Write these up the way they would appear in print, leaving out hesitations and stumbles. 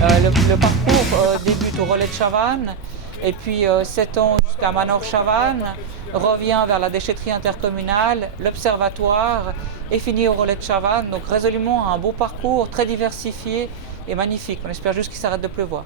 Le parcours débute au relais de Chavannes et puis s'étend jusqu'à Manor-Chavannes, revient vers la déchetterie intercommunale, l'observatoire et finit au relais de Chavannes. Donc résolument un beau parcours très diversifié et magnifique. On espère juste qu'il s'arrête de pleuvoir.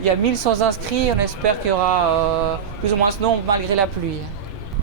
Il y a 1100 inscrits, on espère qu'il y aura plus ou moins ce nombre malgré la pluie.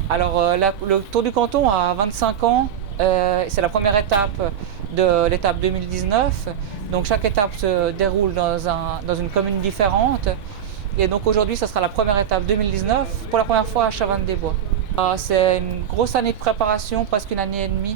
Alors le Tour du Canton a 25 ans, c'est la première étape de l'étape 2019. Donc chaque étape se déroule dans une commune différente. Et donc aujourd'hui, ça sera la première étape 2019 pour la première fois à Chavannes-des-Bois. C'est une grosse année de préparation, presque une année et demie,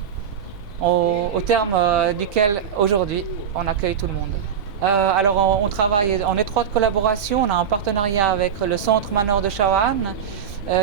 au terme duquel aujourd'hui on accueille tout le monde. Alors on travaille en étroite collaboration, on a un partenariat avec le centre Manor de Chavannes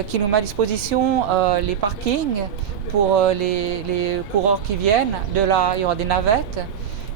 qui nous met à disposition les parkings pour les coureurs qui viennent. De là, il y aura des navettes.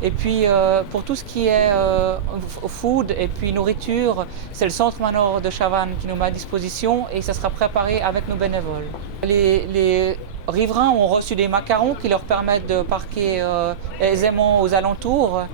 Et puis pour tout ce qui est food et puis nourriture, c'est le centre Manor de Chavannes qui nous met à disposition et ça sera préparé avec nos bénévoles. Les riverains ont reçu des macarons qui leur permettent de parquer aisément aux alentours.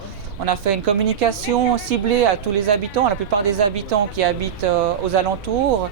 On a fait une communication ciblée à tous les habitants, à la plupart des habitants qui habitent aux alentours.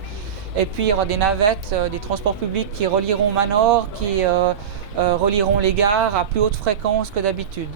Et puis il y aura des navettes, des transports publics qui relieront Manor, qui relieront les gares à plus haute fréquence que d'habitude.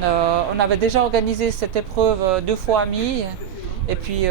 On avait déjà organisé cette épreuve 2 fois à Mi, et puis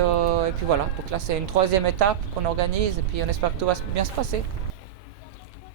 voilà. Donc là c'est une 3e étape qu'on organise, et puis on espère que tout va bien se passer.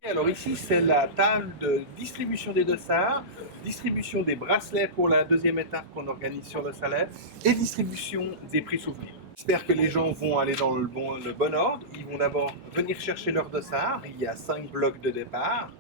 Alors ici c'est la table de distribution des dossards, distribution des bracelets pour la 2e étape qu'on organise sur le Salève et distribution des prix souvenirs. J'espère que les gens vont aller dans le bon ordre. Ils vont d'abord venir chercher leurs dossards. Il y a 5 blocs de départ,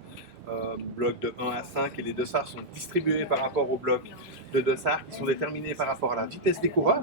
blocs de 1 à 5, et les dossards sont distribués par rapport aux blocs de dossards qui sont déterminés par rapport à la vitesse des coureurs.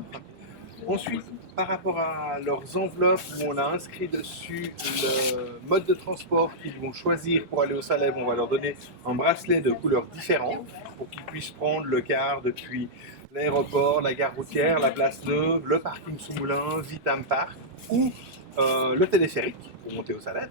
Ensuite, par rapport à leurs enveloppes où on a inscrit dessus le mode de transport qu'ils vont choisir pour aller au Salève, on va leur donner un bracelet de couleurs différentes pour qu'ils puissent prendre le car depuis l'aéroport, la gare routière, la place Neuve, le parking sous Moulins, Vitam Park ou le téléphérique pour monter au Salève.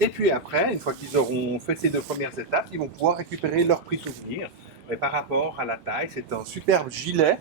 Et puis après, une fois qu'ils auront fait ces 2 premières étapes, ils vont pouvoir récupérer leur prix souvenir. Et par rapport à la taille, c'est un superbe gilet.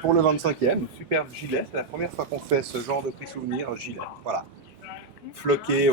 Pour le 25e, superbe gilet, c'est la première fois qu'on fait ce genre de prix souvenir, un gilet, voilà. Floqué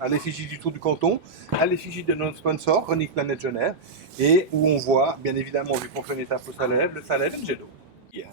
à l'effigie du Tour du Canton, à l'effigie de notre sponsor, Running Planet Genève, et où on voit, bien évidemment, vu qu'on fait une étape au Salève, le Salève Engedo.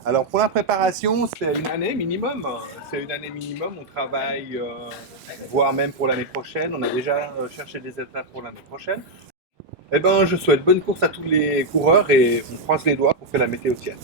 Alors pour la préparation, c'est une année minimum. C'est une année minimum, on travaille, voire même pour l'année prochaine. On a déjà cherché des étapes pour l'année prochaine. Eh ben, je souhaite bonne course à tous les coureurs et on croise les doigts pour que la météo tienne.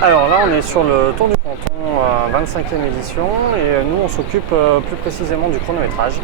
Alors là on est sur le Tour du Canton 25e édition et nous on s'occupe plus précisément du chronométrage.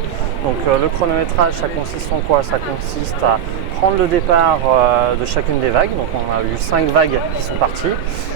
Donc le chronométrage ça consiste en quoi? Ça consiste à prendre le départ de chacune des vagues. Donc on a eu 5 vagues qui sont parties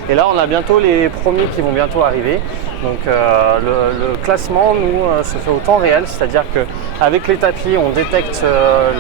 et là on a bientôt les premiers qui vont bientôt arriver. Donc le classement nous se fait au temps réel, c'est-à-dire qu'avec les tapis on détecte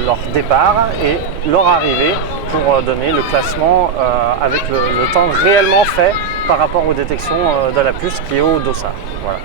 leur départ et leur arrivée pour donner le classement avec le temps réellement fait par rapport aux détections de la puce qui est au dossard. Voilà.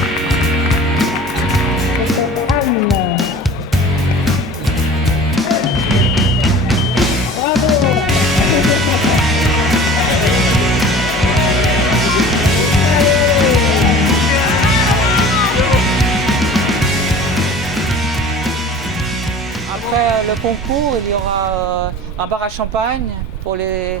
Après le concours, il y aura un bar à champagne pour les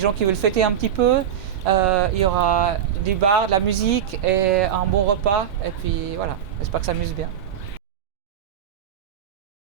gens qui veulent fêter un petit peu. Il y aura du bar, de la musique et un bon repas. Et puis voilà, j'espère que ça amuse bien.